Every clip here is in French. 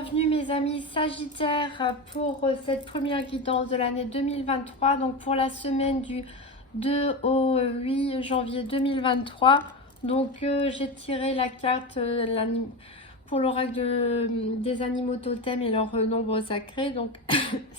bienvenue mes amis Sagittaires pour cette première guidance de l'année 2023. Donc pour la semaine du 2 au 8 janvier 2023. Donc j'ai tiré la carte pour l'oracle des animaux totems et leur nombre sacré. Donc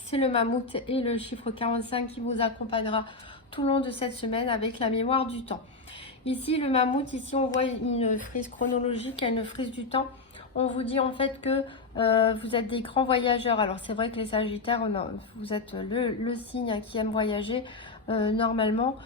c'est le mammouth et le chiffre 45 qui vous accompagnera tout le long de cette semaine avec la mémoire du temps. Ici le mammouth, ici on voit une frise chronologique, une frise du temps. On vous dit en fait que vous êtes des grands voyageurs. Alors c'est vrai que les Sagittaires, vous êtes le signe qui aime voyager normalement.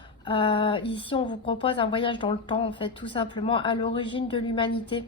Ici on vous propose un voyage dans le temps en fait, tout simplement à l'origine de l'humanité.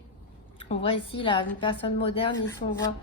On voit ici là une personne moderne, ici on voit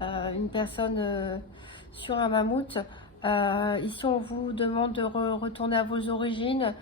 une personne sur un mammouth. Ici on vous demande de retourner à vos origines.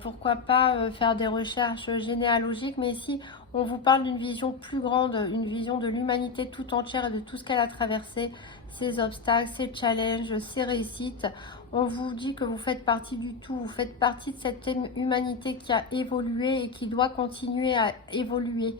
Pourquoi pas faire des recherches généalogiques, mais ici on vous parle d'une vision plus grande, une vision de l'humanité tout entière et de tout ce qu'elle a traversé, ses obstacles, ses challenges, ses réussites. On vous dit que vous faites partie du tout, vous faites partie de cette humanité qui a évolué et qui doit continuer à évoluer.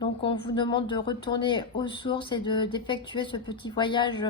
Donc on vous demande de retourner aux sources et d'effectuer ce petit voyage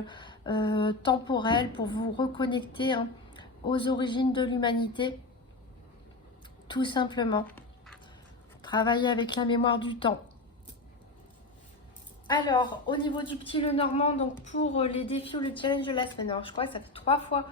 temporel pour vous reconnecter aux origines de l'humanité. Tout simplement. Travailler avec la mémoire du temps. Alors, au niveau du petit Lenormand, donc pour les défis ou le challenge de la semaine. Alors, je crois que ça fait 3 fois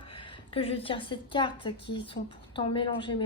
que je tire cette carte qui sont pourtant mélangées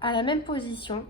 à la même position.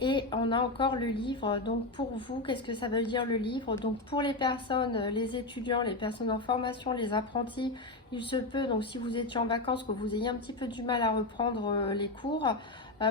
Et on a encore le livre. Donc, pour vous, qu'est-ce que ça veut dire le livre? Donc, pour les personnes, les étudiants, les personnes en formation, les apprentis, il se peut, donc si vous étiez en vacances, que vous ayez un petit peu du mal à reprendre les cours.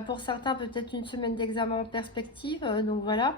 Pour certains, peut-être une semaine d'examen en perspective. Donc voilà.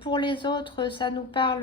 Pour les autres, ça nous parle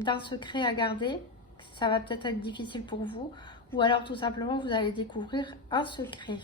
d'un secret à garder. Ça va peut-être être difficile pour vous. Ou alors tout simplement, vous allez découvrir un secret.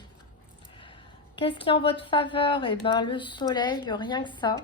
Qu'est-ce qui est en votre faveur? Eh bien, le soleil, rien que ça.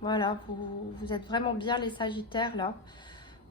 Voilà, vous êtes vraiment bien les Sagittaires là.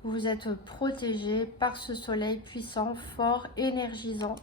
Vous êtes protégés par ce soleil puissant, fort, énergisant.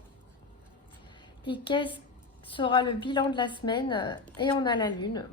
Et qu'est-ce sera le bilan de la semaine? Et on a la lune.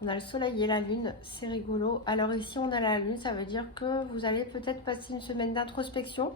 On a le soleil et la lune, c'est rigolo. Alors ici on a la lune, ça veut dire que vous allez peut-être passer une semaine d'introspection,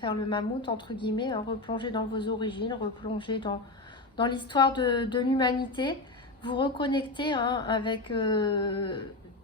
faire le mammouth entre guillemets, replonger dans vos origines, replonger dans l'histoire de l'humanité, vous reconnecter avec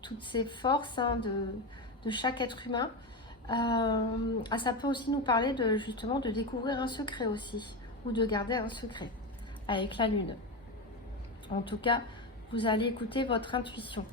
toutes ces forces de chaque être humain. Ça peut aussi nous parler justement de découvrir un secret aussi, ou de garder un secret avec la lune. En tout cas, vous allez écouter votre intuition.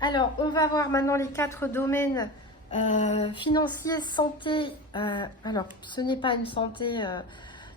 Alors, on va voir maintenant les 4 domaines financiers, santé. Alors, ce n'est pas une santé,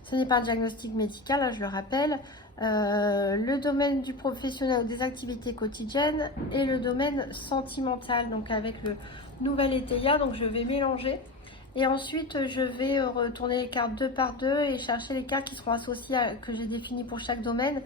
ce n'est pas un diagnostic médical, je le rappelle. Le domaine du professionnel, des activités quotidiennes et le domaine sentimental, donc avec le nouvel étaya. Donc, je vais mélanger. Et ensuite, je vais retourner les cartes 2 par 2 et chercher les cartes qui seront associées que j'ai définies pour chaque domaine.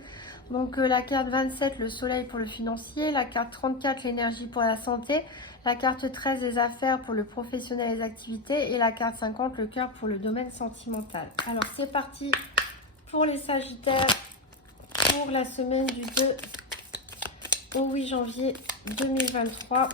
Donc la carte 27, le soleil pour le financier, la carte 34, l'énergie pour la santé, la carte 13, les affaires pour le professionnel et les activités, et la carte 50, le cœur pour le domaine sentimental. Alors c'est parti pour les Sagittaires pour la semaine du 2 au 8 janvier 2023.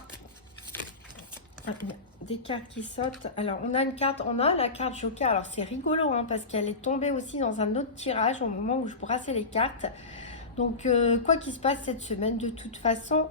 Des cartes qui sautent. Alors on a la carte Joker. Alors c'est rigolo parce qu'elle est tombée aussi dans un autre tirage au moment où je brassais les cartes. Donc quoi qu'il se passe cette semaine, de toute façon,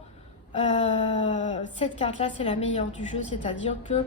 cette carte-là, c'est la meilleure du jeu, c'est-à-dire que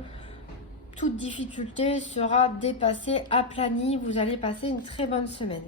toute difficulté sera dépassée, aplanie. Vous allez passer une très bonne semaine.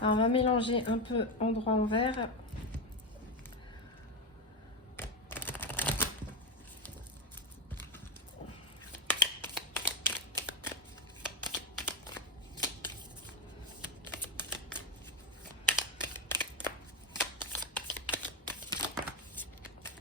Alors, on va mélanger un peu endroit envers.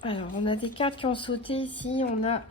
Alors, on a des cartes qui ont sauté ici. On a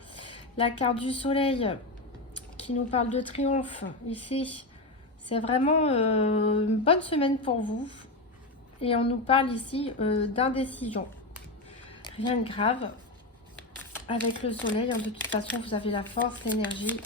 la carte du soleil qui nous parle de triomphe. Ici, c'est vraiment une bonne semaine pour vous. Et on nous parle ici d'indécision. Rien de grave. Avec le soleil, de toute façon, vous avez la force, l'énergie.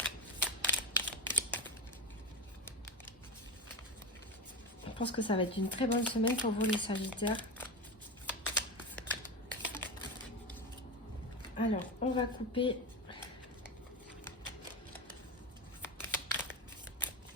pense que ça va être une très bonne semaine pour vous les Sagittaires. Alors, on va couper.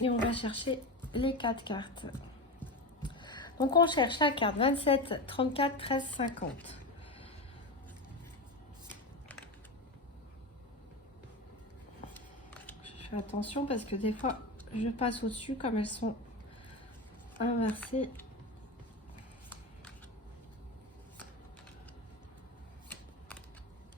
Et on va chercher les 4 cartes. Donc, on cherche la carte 27, 34, 13, 50. Je fais attention parce que des fois, je passe au-dessus comme elles sont inversées.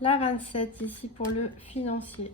La 27 ici pour le financier.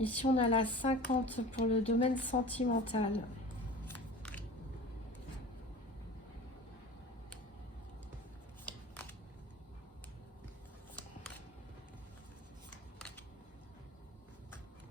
Ici on a la 50 pour le domaine sentimental.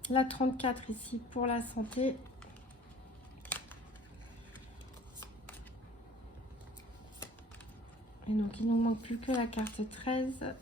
La 34 ici pour la santé. Et donc, il ne nous manque plus que la carte 13.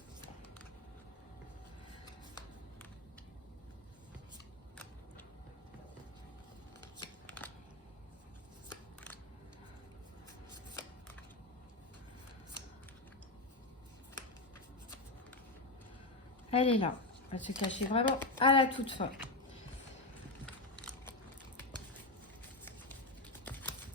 Elle est là. Elle va se cacher vraiment à la toute fin.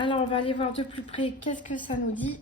Alors, on va aller voir de plus près qu'est-ce que ça nous dit,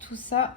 tout ça.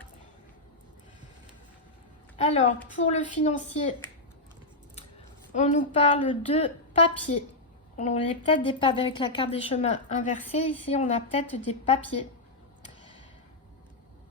Alors, pour le financier, on nous parle de papier. On est peut-être des papiers avec la carte des chemins inversée. Ici, on a peut-être des papiers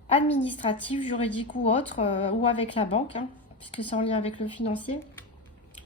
administratifs, juridiques ou autres, ou avec la banque, hein, puisque c'est en lien avec le financier.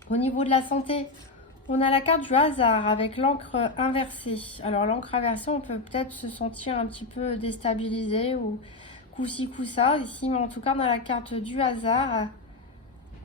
Au niveau de la santé, on a la carte du hasard avec l'encre inversée. Alors l'encre inversée, on peut peut-être se sentir un petit peu déstabilisé ou coup-ci, coup-ça. Ici, mais en tout cas, on a la carte du hasard.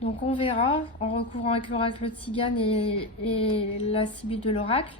Donc on verra en recourant avec l'oracle de Tzigane et la sibylle de l'oracle.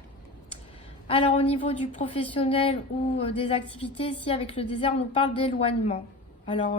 Alors au niveau du professionnel ou des activités, ici avec le désert, on nous parle d'éloignement. Alors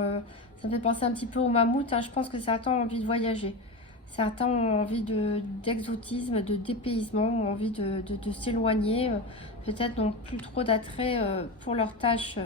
ça me fait penser un petit peu au mammouth, hein. Je pense que certains ont envie de voyager. Certains ont envie d'exotisme, de dépaysement, ont envie de s'éloigner. Peut-être n'ont plus trop d'attrait pour leurs tâches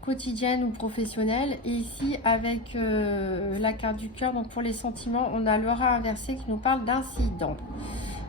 quotidiennes ou professionnelles. Et ici, avec la carte du cœur, donc pour les sentiments, on a l'aura inversée qui nous parle d'incident.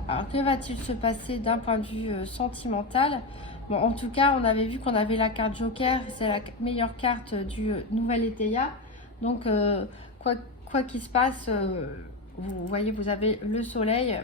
Alors, que va-t-il se passer d'un point de vue sentimental? Bon, en tout cas, on avait vu qu'on avait la carte Joker, c'est la meilleure carte du nouvel Étéia. Donc, quoi qu'il se passe, vous voyez, vous avez le soleil.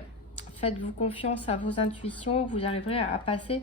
Faites-vous confiance à vos intuitions, vous arriverez à passer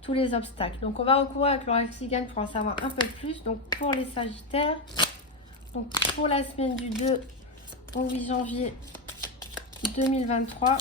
tous les obstacles. Donc, on va recourir avec l'oracle Tzigane pour en savoir un peu plus. Donc, pour les Sagittaires, donc pour la semaine du 2 au 8 janvier 2023.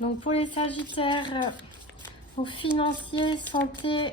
Donc pour les Sagittaires, donc financier, santé,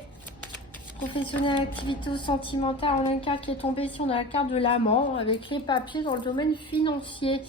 professionnel, activité ou sentimentale, on a une carte qui est tombée ici, on a la carte de l'amant avec les papiers dans le domaine financier.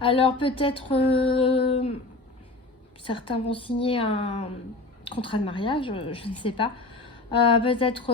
Alors peut-être certains vont signer un contrat de mariage, je ne sais pas. Peut-être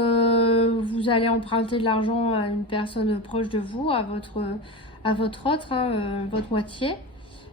vous allez emprunter de l'argent à une personne proche de vous, à votre autre, hein, votre moitié.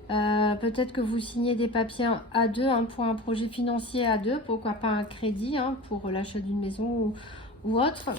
Peut-être que vous signez des papiers à deux, hein, pour un projet financier à deux, pourquoi pas un crédit, hein, pour l'achat d'une maison ou autre.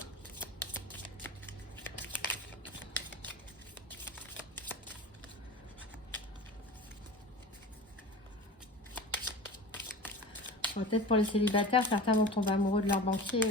Peut-être pour les célibataires, certains vont tomber amoureux de leur banquier.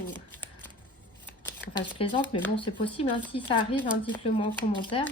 Enfin, je plaisante, mais bon, c'est possible, hein. Si ça arrive, hein, dites-le moi en commentaire.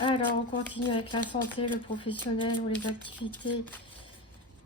Alors, on continue avec la santé, le professionnel ou les activités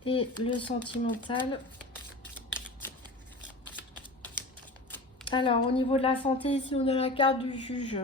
et le sentimental. Alors, au niveau de la santé, ici, on a la carte du juge.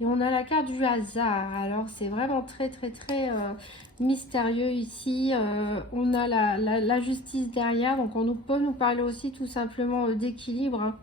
Et on a la carte du hasard. Alors, c'est vraiment très, très, très mystérieux ici. On a la justice derrière. Donc, on peut nous parler aussi tout simplement d'équilibre. Hein.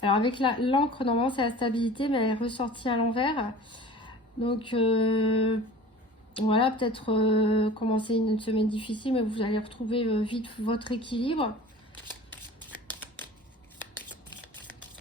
Alors, avec l'encre, normalement, c'est la stabilité, mais elle est ressortie à l'envers. Donc, voilà, peut-être commencer une semaine difficile, mais vous allez retrouver vite votre équilibre.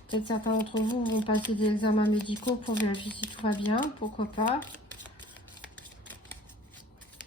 Peut-être certains d'entre vous vont passer des examens médicaux pour vérifier si tout va bien, pourquoi pas.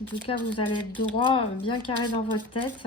En tout cas, vous allez être droit, bien carré dans votre tête.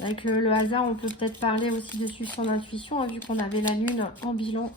Avec le hasard, on peut peut-être parler aussi de suivre son intuition, hein, vu qu'on avait la lune en bilan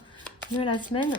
de la semaine.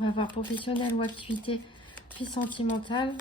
On va voir professionnel ou activité, puis sentimentale.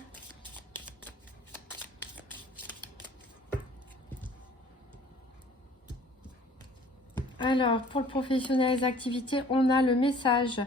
Alors, pour le professionnel et les activités, on a le message.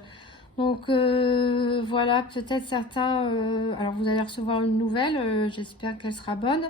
Donc, voilà, peut-être certains... alors, vous allez recevoir une nouvelle. J'espère qu'elle sera bonne.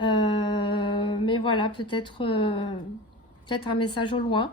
Mais voilà, peut-être un message au loin.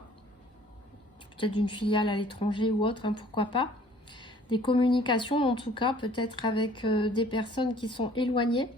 Peut-être d'une filiale à l'étranger ou autre, hein, pourquoi pas. Des communications, en tout cas, peut-être avec des personnes qui sont éloignées.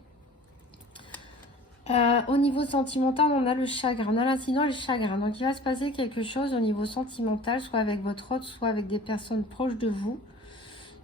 Au niveau sentimental, on a le chagrin, on a l'incident et le chagrin. Donc, il va se passer quelque chose au niveau sentimental, soit avec votre hôte, soit avec des personnes proches de vous,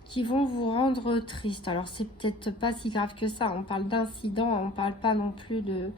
qui vont vous rendre triste. Alors, c'est peut-être pas si grave que ça. On parle d'incident, on parle pas non plus de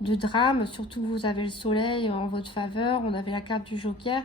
drame. Surtout, vous avez le soleil en votre faveur. On avait la carte du joker.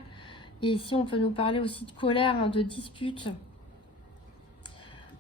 Et ici, on peut nous parler aussi de colère, hein, de dispute.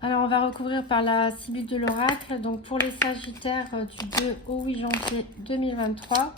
Alors, on va recouvrir par la Sibylle de l'oracle. Donc, pour les Sagittaires du 2 au 8 janvier 2023.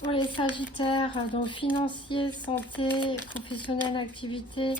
Pour les Sagittaires, donc financier, santé, professionnel, activité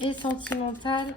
et sentimentale.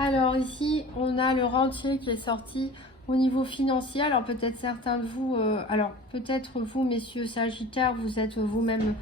Alors ici, on a le rentier qui est sorti au niveau financier. Alors peut-être certains de vous, peut-être vous, messieurs Sagittaires, vous êtes vous-même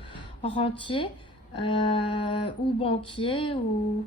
rentier ou banquier ou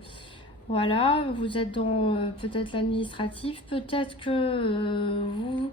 voilà, vous êtes dans peut-être l'administratif. Peut-être que vous,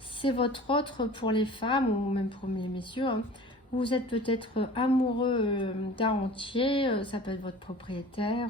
c'est votre autre pour les femmes ou même pour les messieurs. Hein. Vous êtes peut-être amoureux d'un rentier, ça peut être votre propriétaire.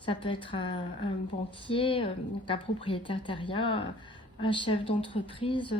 Ça peut être un banquier, un propriétaire terrien, un chef d'entreprise,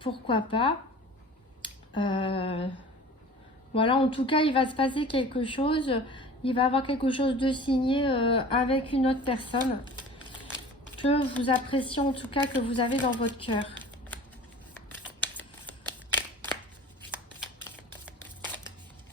pourquoi pas. Voilà, en tout cas, il va se passer quelque chose. Il va avoir quelque chose de signé avec une autre personne que vous appréciez, en tout cas, que vous avez dans votre cœur.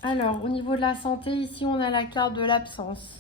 Alors, au niveau de la santé, ici, on a la carte de l'absence.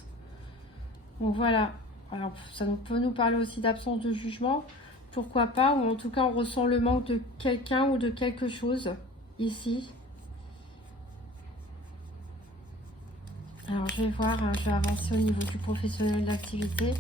Donc voilà, alors ça peut nous parler aussi d'absence de jugement, pourquoi pas, ou en tout cas on ressent le manque de quelqu'un ou de quelque chose ici. Alors je vais voir, hein, je vais avancer au niveau du professionnel d'activité.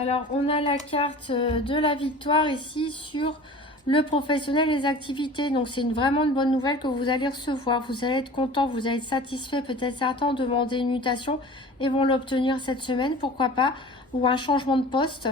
Alors, on a la carte de la victoire ici sur le professionnel et les activités. Donc, c'est vraiment une bonne nouvelle que vous allez recevoir. Vous allez être content, vous allez être satisfait. Peut-être certains ont demandé une mutation et vont l'obtenir cette semaine, pourquoi pas. Ou un changement de poste.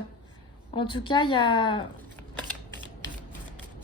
En tout cas, il y a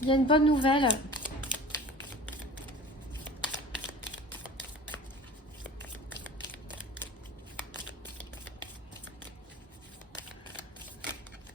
une bonne nouvelle.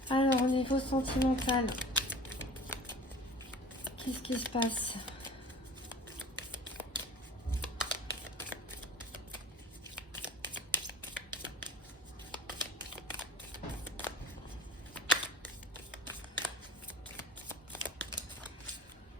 Alors, au niveau sentimental, qu'est-ce qui se passe?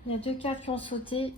Il y a deux cartes qui ont sauté.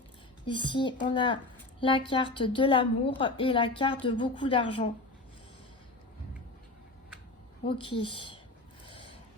Ici, on a la carte de l'amour et la carte de beaucoup d'argent. Ok.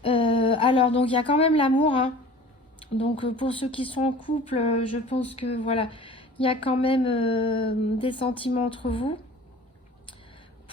Alors, donc, il y a quand même l'amour, hein. Donc, pour ceux qui sont en couple, je pense que, voilà, il y a quand même des sentiments entre vous.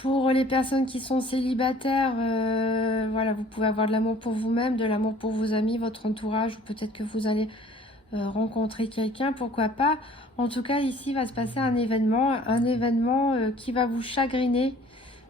Pour les personnes qui sont célibataires, voilà, vous pouvez avoir de l'amour pour vous-même, de l'amour pour vos amis, votre entourage, ou peut-être que vous allez rencontrer quelqu'un, pourquoi pas. En tout cas, ici va se passer un événement qui va vous chagriner,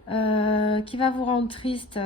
qui va vous rendre triste.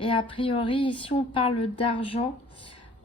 Et a priori, ici, on parle d'argent.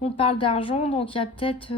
On parle d'argent, donc il y a peut-être...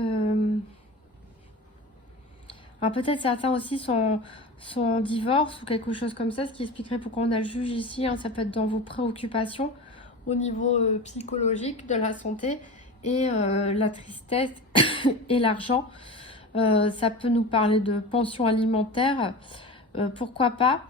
alors peut-être certains aussi sont en divorce ou quelque chose comme ça, ce qui expliquerait pourquoi on a le juge ici, hein. Ça peut être dans vos préoccupations au niveau psychologique, de la santé et la tristesse et l'argent. Ça peut nous parler de pension alimentaire, pourquoi pas,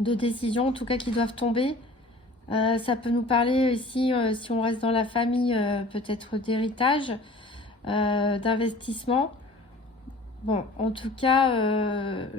de décisions en tout cas qui doivent tomber. Ça peut nous parler ici, si on reste dans la famille, peut-être d'héritage, d'investissement. Bon, en tout cas,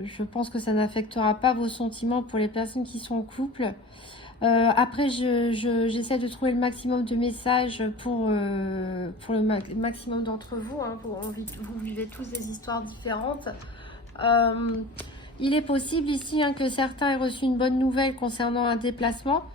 je pense que ça n'affectera pas vos sentiments pour les personnes qui sont en couple. Après, j'essaie de trouver le maximum de messages pour le maximum d'entre vous, hein, vous vivez tous des histoires différentes. Il est possible ici, hein, que certains aient reçu une bonne nouvelle concernant un déplacement,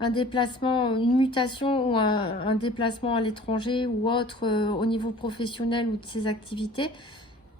une mutation ou un déplacement à l'étranger ou autre au niveau professionnel ou de ses activités.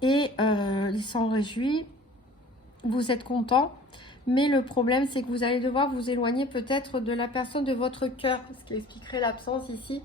Et il s'en réjouit, vous êtes content, mais le problème c'est que vous allez devoir vous éloigner peut-être de la personne de votre cœur, ce qui expliquerait l'absence ici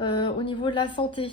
au niveau de la santé.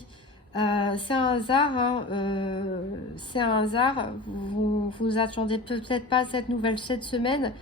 C'est un hasard, hein, c'est un hasard, vous attendiez peut-être pas cette nouvelle cette semaine,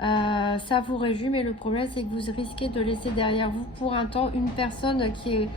ça vous réjouit, mais le problème c'est que vous risquez de laisser derrière vous pour un temps une personne qui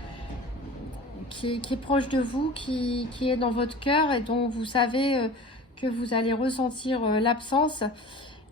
est proche de vous, qui est dans votre cœur et dont vous savez que vous allez ressentir l'absence.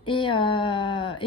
Et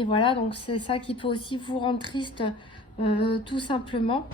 voilà, donc c'est ça qui peut aussi vous rendre triste, tout simplement.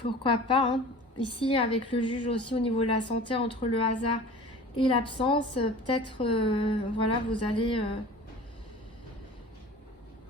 Pourquoi pas, hein. Ici, avec le juge aussi au niveau de la santé, entre le hasard et l'absence, peut-être, voilà, vous allez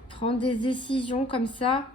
prendre des décisions comme ça.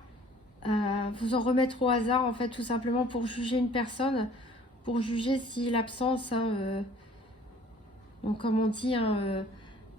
Vous en remettre au hasard, en fait, tout simplement pour juger une personne, pour juger si l'absence, hein, donc comme on dit, hein,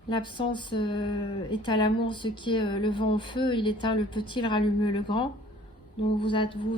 l'absence est à l'amour ce qui est le vent au feu, il éteint le petit, il rallume le grand. Donc vous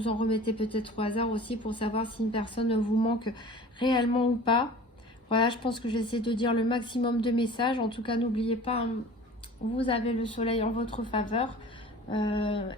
en remettez peut-être au hasard aussi pour savoir si une personne vous manque réellement ou pas. Voilà, je pense que j'essaie de dire le maximum de messages. En tout cas, n'oubliez pas, hein, vous avez le soleil en votre faveur.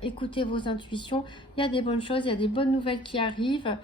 Écoutez vos intuitions. Il y a des bonnes choses, il y a des bonnes nouvelles qui arrivent.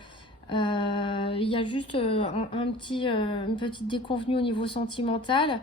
Il y a juste une petite déconvenue au niveau sentimental,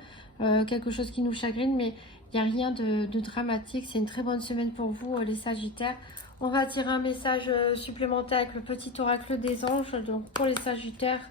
quelque chose qui nous chagrine, mais il n'y a rien de dramatique. C'est une très bonne semaine pour vous, les Sagittaires. On va tirer un message supplémentaire avec le petit oracle des anges. Donc pour les Sagittaires,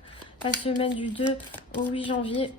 la semaine du 2 au 8 janvier.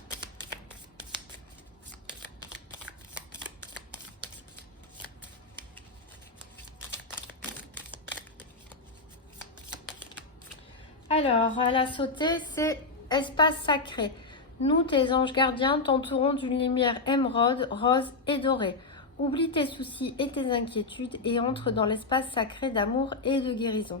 Alors, à la sautée, c'est espace sacré. Nous, tes anges gardiens, t'entourons d'une lumière émeraude, rose et dorée. Oublie tes soucis et tes inquiétudes et entre dans l'espace sacré d'amour et de guérison.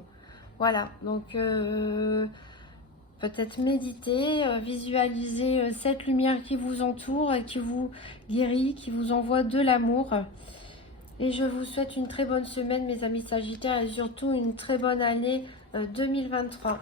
Voilà, donc peut-être méditer, visualiser cette lumière qui vous entoure et qui vous guérit, qui vous envoie de l'amour. Et je vous souhaite une très bonne semaine, mes amis Sagittaires, et surtout une très bonne année 2023.